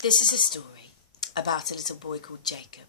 This is a story about a little boy called Jacob.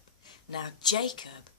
Now, Jacob,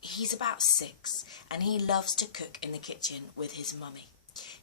he's about 6 and he loves to cook in the kitchen with his mummy.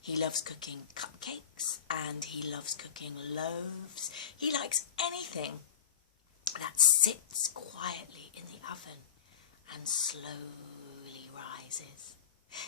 He loves cooking cupcakes and he loves cooking loaves. He likes anything that sits quietly in the oven and slowly rises.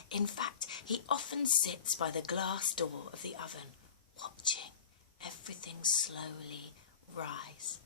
In fact, he often sits by the glass door of the oven, watching everything slowly rise.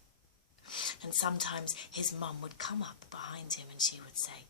And sometimes his mum would come up behind him and she would say,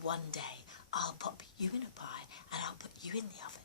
"One day I'll pop you in a pie and I'll put you in the oven."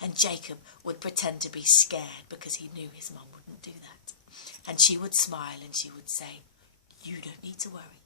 And Jacob would pretend to be scared because he knew his mum wouldn't do that. And she would smile and she would say, "You don't need to worry,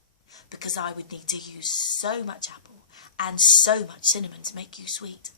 because I would need to use so much apple and so much cinnamon to make you sweet.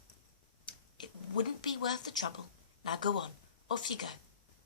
It wouldn't be worth the trouble. Now go on, off you go.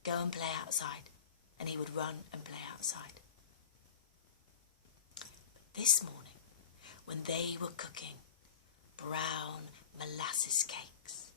Go and play outside." And he would run and play outside. But this morning, when they were cooking brown molasses cakes,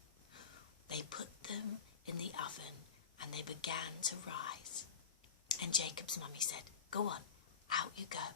they put them in the oven and they began to rise. And Jacob's mummy said, "Go on, out you go.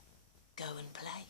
Go and play."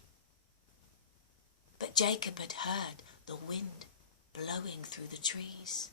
But Jacob had heard the wind blowing through the trees.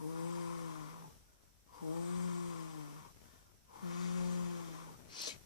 Ooh, ooh.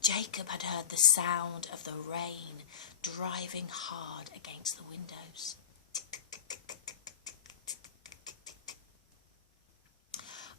Jacob had heard the sound of the rain driving hard against the windows.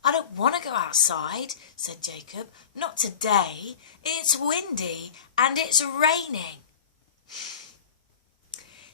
"I don't want to go outside," said Jacob. "Not today. It's windy and it's raining."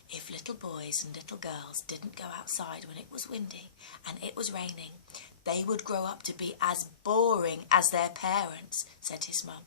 If little boys and little girls didn't go outside when it was windy and it was raining, they would grow up to be as boring as their parents, said his mum.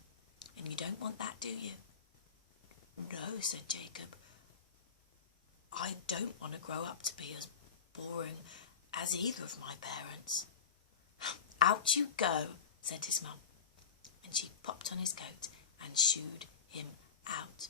"And you don't want that, do you?" "No," said Jacob. "I don't want to grow up to be as boring as either of my parents." "Out you go," said his mum. And she popped on his coat and shooed him out.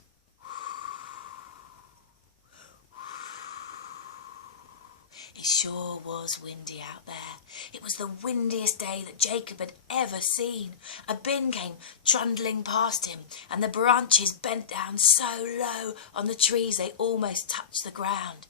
It sure was windy out there. It was the windiest day that Jacob had ever seen. A bin came trundling past him, and the branches bent down so low on the trees they almost touched the ground.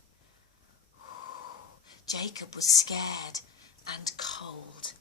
Jacob was scared and cold.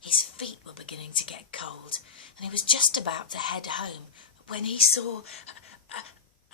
His feet were beginning to get cold, and he was just about to head home when he saw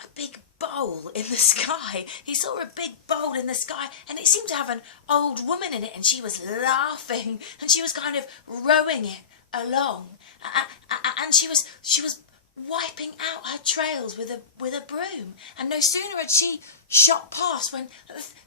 a big bowl in the sky. He saw a big bowl in the sky and it seemed to have an old woman in it, and she was laughing and she was kind of rowing it along, and she was wiping out her trails with a broom. And no sooner had she shot past when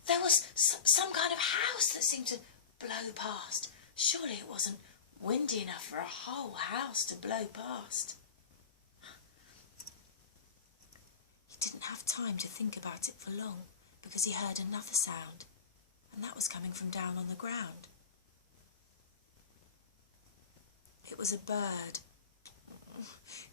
there was some kind of house that seemed to blow past. Surely it wasn't windy enough for a whole house to blow past. Didn't have time to think about it for long because he heard another sound, and that was coming from down on the ground. It was a bird.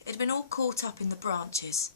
It had been all caught up in the branches.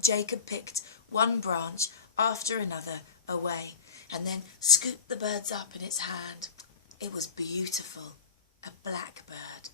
Jacob picked one branch after another away and then scooped the birds up in its hand. It was beautiful, a blackbird.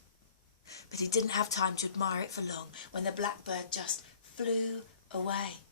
But he didn't have time to admire it for long when the blackbird just flew away.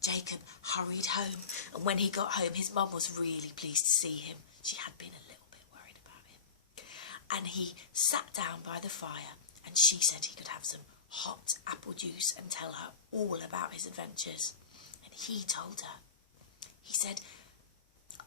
Jacob hurried home, and when he got home his mum was really pleased to see him. She had been a little bit worried about him. And he sat down by the fire and she said he could have some hot apple juice and tell her all about his adventures. And he told her. He said,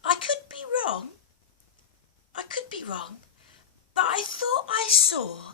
I could be wrong, but I thought I saw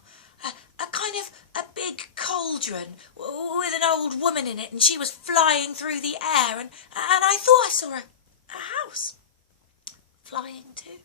a kind of a big cauldron with an old woman in it, and she was flying through the air, and I thought I saw a house flying too."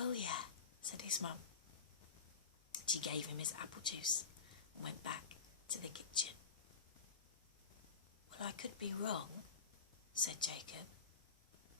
"Oh yeah," said his mum. She gave him his apple juice and went back to the kitchen. "Well, I could be wrong," said Jacob.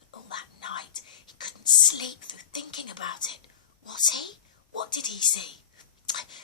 But all that night he couldn't sleep through thinking about it. Was he? What did he see?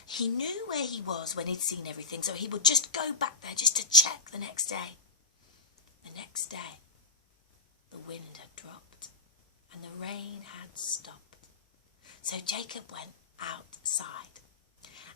He knew where he was when he'd seen everything, so he would just go back there just to check the next day. The next day, the wind had dropped and the rain had stopped. So Jacob went outside,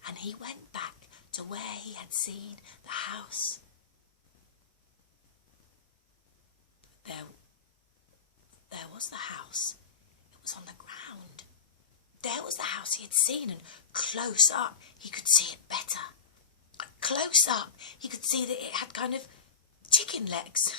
and he went back to where he had seen the house. There was the house. It was on the ground. There was the house he had seen, and close up he could see it better. Close up he could see that it had kind of chicken legs.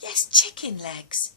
Yes, chicken legs.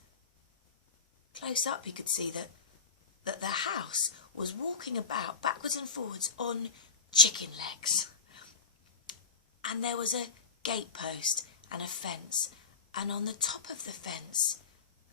Close up he could see that the house was walking about backwards and forwards on chicken legs. And there was a gatepost and a fence, and on the top of the fence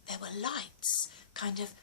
there were lights, kind of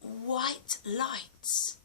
white lights.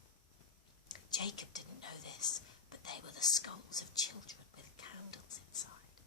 Jacob didn't know this, but they were the skulls of children with candles inside.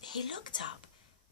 He looked up,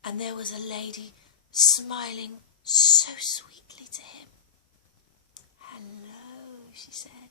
and there was a lady smiling so sweetly to him. "Hello," she said.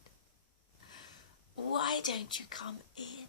"Why don't you come in?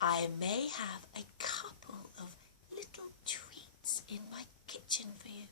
I may have a couple of little treats in my kitchen for you."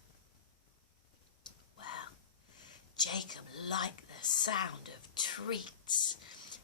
Well, Jacob liked the sound of treats,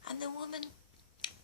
and the woman,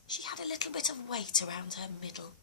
she had a little bit of weight around her middle,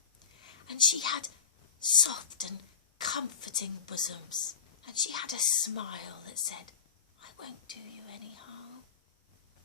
and she had soft and comforting bosoms, and she had a smile that said, "I won't do you any harm.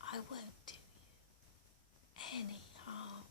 I won't do you any harm."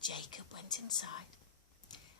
Jacob went inside,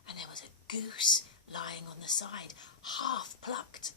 and there was a goose lying on the side, half plucked.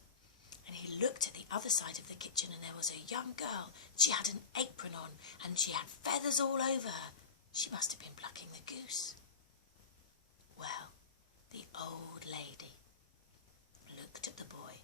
And he looked at the other side of the kitchen, and there was a young girl. She had an apron on, and she had feathers all over her. She must have been plucking the goose. Well, the old lady looked at the boy,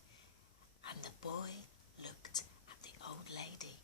and the boy looked at the old lady,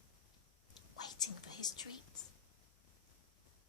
waiting for his treats.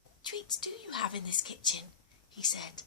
"What treats do you have in this kitchen?" he said.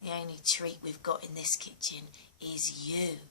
"The only treat we've got in this kitchen is you,"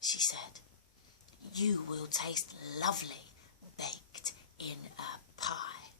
she said. "You will taste lovely baked in a pie.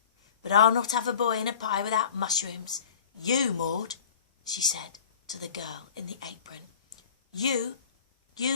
But I'll not have a boy in a pie without mushrooms. You, Maud," she said to the girl in the apron, You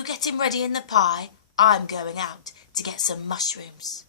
get him ready in the pie. I'm going out to get some mushrooms."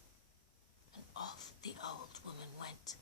And off the old woman went,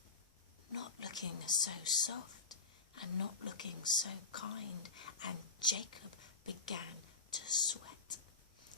not looking so soft and not looking so kind, and Jacob began to sweat,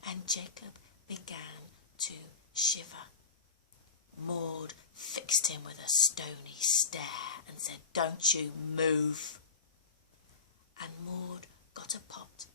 and Jacob began to shiver. Maud fixed him with a stony stare and said, "Don't you move." And Maud got a pot.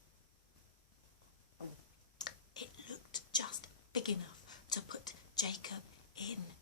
It looked just big enough to put Jacob in,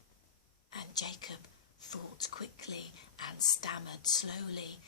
and Jacob thought quickly and stammered slowly,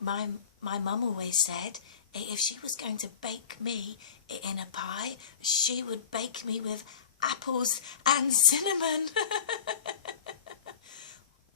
My mum always said if she was going to bake me in a pie, she would bake me with apples and cinnamon."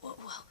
Well,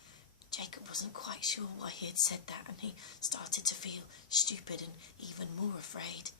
Jacob wasn't quite sure why he had said that, and he started to feel stupid and even more afraid.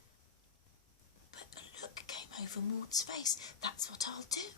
But a look came over Maud's face. "That's what I'll do.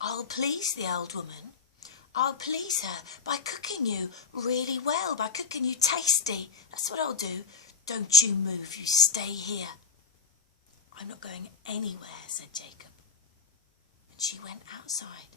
I'll please the old woman. I'll please her by cooking you really well, by cooking you tasty. That's what I'll do. Don't you move, you stay here." "I'm not going anywhere," said Jacob. And she went outside,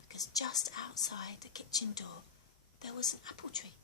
because just outside the kitchen door there was an apple tree.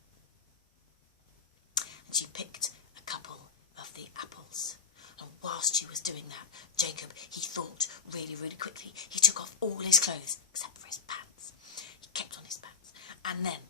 And she picked a couple of the apples. And whilst she was doing that, Jacob, he thought really, really quickly. He took off all his clothes, except for his pants. He kept on his pants. And then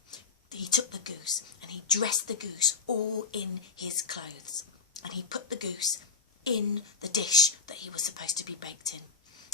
he took the goose, and he dressed the goose all in his clothes. And he put the goose in the dish that he was supposed to be baked in.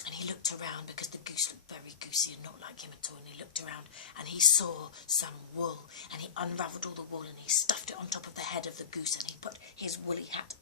And he looked around, because the goose looked very goosey and not like him at all. And he looked around, and he saw some wool. And he unravelled all the wool, and he stuffed it on top of the head of the goose, and he put his woolly hat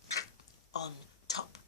on top.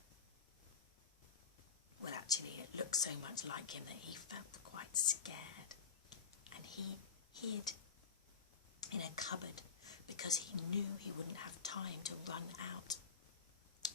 Well, actually, it looked so much like him that he felt quite scared. And he hid in a cupboard, because he knew he wouldn't have time to run out.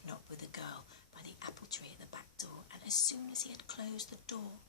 Not with the girl by the apple tree at the back door. And as soon as he had closed the door,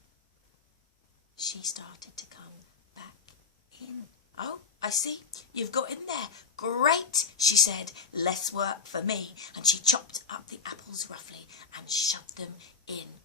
she started to come back in. "Oh, I see. You've got in there. Great," she said. "Less work for me." And she chopped up the apples roughly and shoved them in,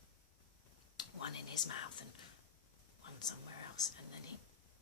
one in his mouth and one somewhere else. And then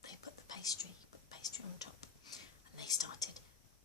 they put the pastry on top, and they started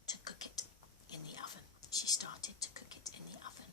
to cook it in the oven. She started to cook it in the oven,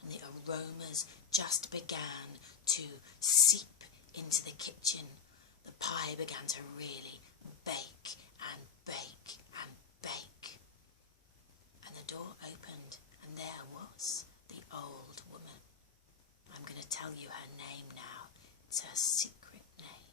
and the aromas just began to seep into the kitchen. The pie began to really bake and bake and bake. And the door opened, and there was the old woman. I'm going to tell you her name now. It's her secret name.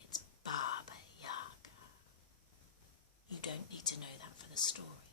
It's Baba Yaga. You don't need to know that for the story,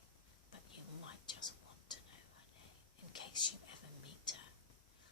but you might just want to know her name in case you ever meet her.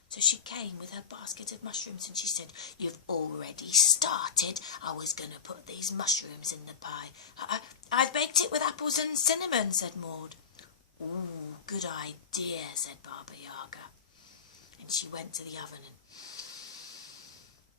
So she came with her basket of mushrooms and she said, "You've already started. I was going to put these mushrooms in the pie." I've baked it with apples and cinnamon," said Maud. "Ooh, good idea," said Baba Yaga. And she went to the oven and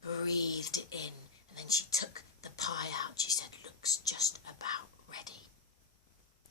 breathed it in. And then she took the pie out. She said, "Looks just about ready."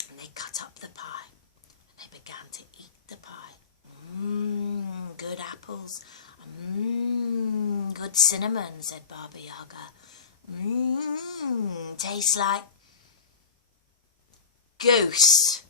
And they cut up the pie and they began to eat the pie. Good apples. Good cinnamon," said Baba Yaga. Tastes like goose,"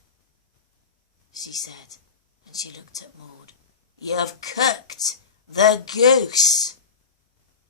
she said. And she looked at Maud. "You've cooked the goose.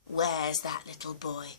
Where's that little boy?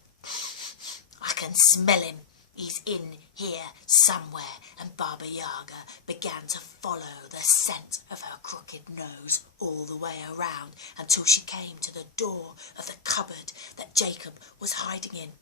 I can smell him. He's in here somewhere." And Baba Yaga began to follow the scent of her crooked nose all the way around until she came to the door of the cupboard that Jacob was hiding in.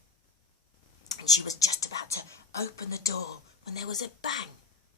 And she was just about to open the door when there was a bang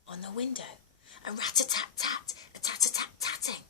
on the window, a rat-a-tat-tat, a tat-a-tat-tatting.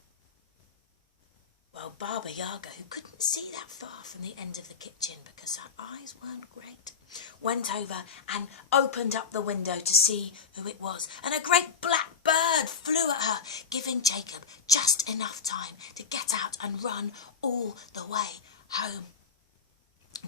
Well, Baba Yaga, who couldn't see that far from the end of the kitchen because her eyes weren't great, went over and opened up the window to see who it was. And a great black bird flew at her, giving Jacob just enough time to get out and run all the way home.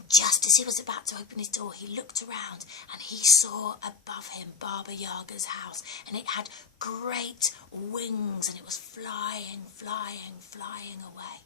Just as he was about to open his door, he looked around and he saw above him Baba Yaga's house, and it had great wings and it was flying, flying, flying away.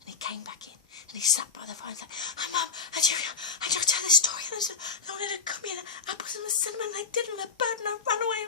And he came back in and he sat by the fire and said, "Mum, I just tell this story. I wanted to cook me the apples and the cinnamon, and they did, and the bird, and I ran away."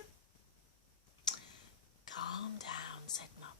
"Calm down," said Mum.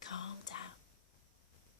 "Calm down.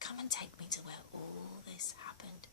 Come and take me to where all this happened."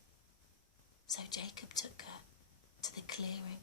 So Jacob took her to the clearing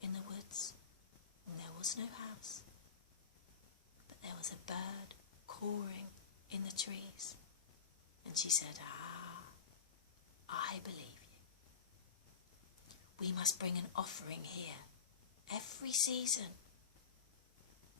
in the woods, and there was no house, but there was a bird cawing in the trees. And she said, "I believe you. We must bring an offering here every season.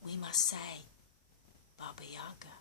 We must say, 'Baba Yaga,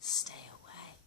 stay away.'"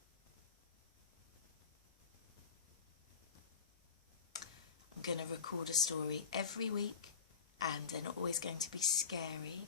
I'm going to record a story every week, and they're not always going to be scary,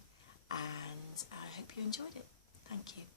and I hope you enjoyed it. Thank you.